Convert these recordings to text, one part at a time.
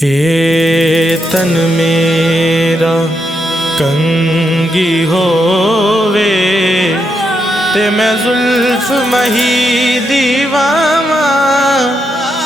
اے تن میرا کنگی ہووے تے میں زلف مہی دیواما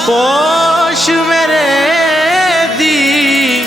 پوش میرے دی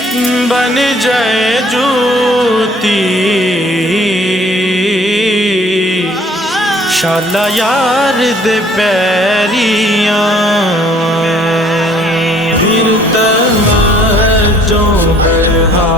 بن جائے جوتی شالا یار دے پیریاں پھر توجہ بڑھا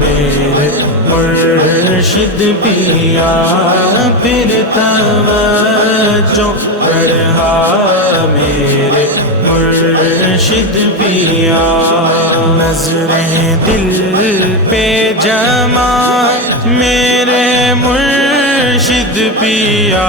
میرے مرشد پیا پھر توجہ بڑھا میرے مرشد پیا نظریں دل پہ جما میرے مرشد پیا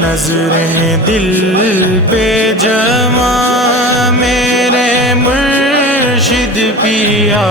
نظریں دل پہ جما میرے مرشد پیا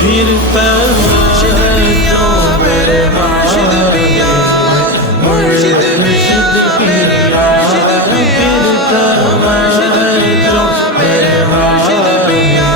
پھر توجہ میرے مرشد پیا مرشد پیا میرے مرشد پیا مرشد پیا میرے مرشد پیا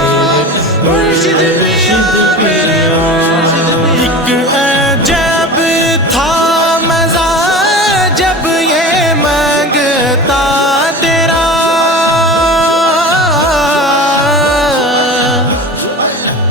مرشد میرے مرشد ایک عجب تھا مزہ جب یہ مانگتا تیرا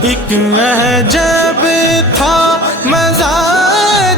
ایک عجب تھا مزہ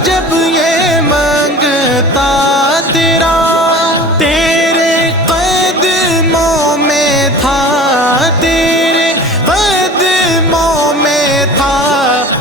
جب یہ مانگتا تیرا تیرے قدموں میں تھا تیرے قدموں میں تھا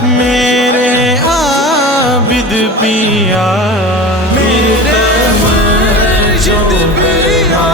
میرے عابد پیا میرے مرشد پیا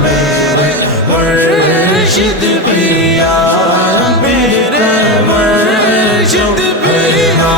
میرے مرشد پیا میرے مرشد پیا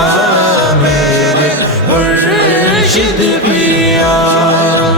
میرے مرشد پیا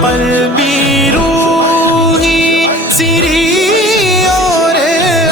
قلبی روحی سری اور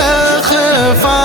اخفا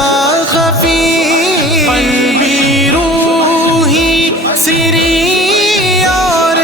خفی قلبی روحی سری اور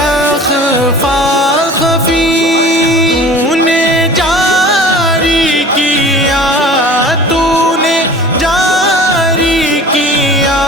اخفا خفی تو نے جاری کیا تو نے جاری کیا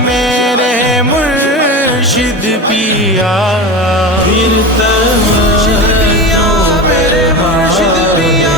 میرے مرشد پیا پھر توجہ میرے مرشد پیا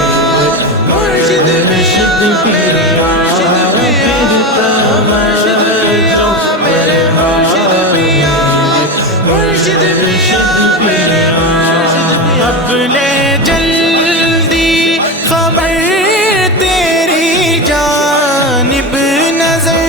مرشد میرے مرشد پیا پھر توجہ میرے مرشد پیا مرشد میرے مرشد پیا اب لے جلدی خبر تیری جانب نظر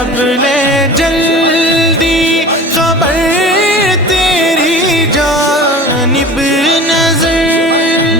اب لے جلدی خبر تیری جانب نظر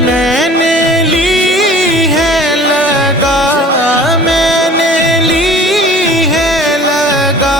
میں نے لی ہے لگا میں نے لی ہے لگا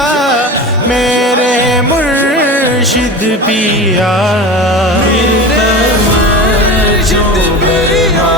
میرے مرشد پیا میرے مرشد پیا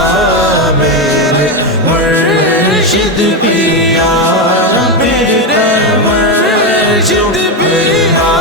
میرے مرشد پیا میرے مرشد پیا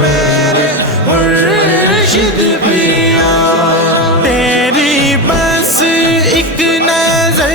میرے مرشد پیا تیری بس ایک نظر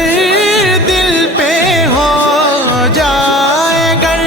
دل پہ ہو جائے گر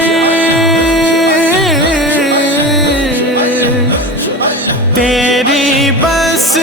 تیری بس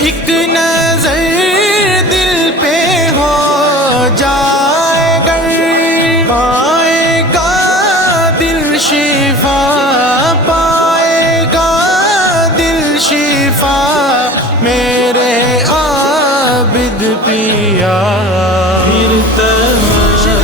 ایک نظر دل پہ ہو جائے گر پائے گا دل شفا پائے گا دل شفا میرے عابد پیا پھر توجہ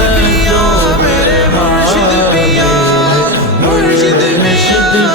میرے مرشد پیا مرشد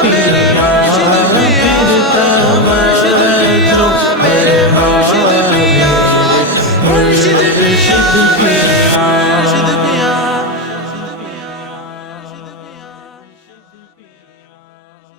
میرے مرشد پیا توجہ میرے مرشد پیا مرشد پیا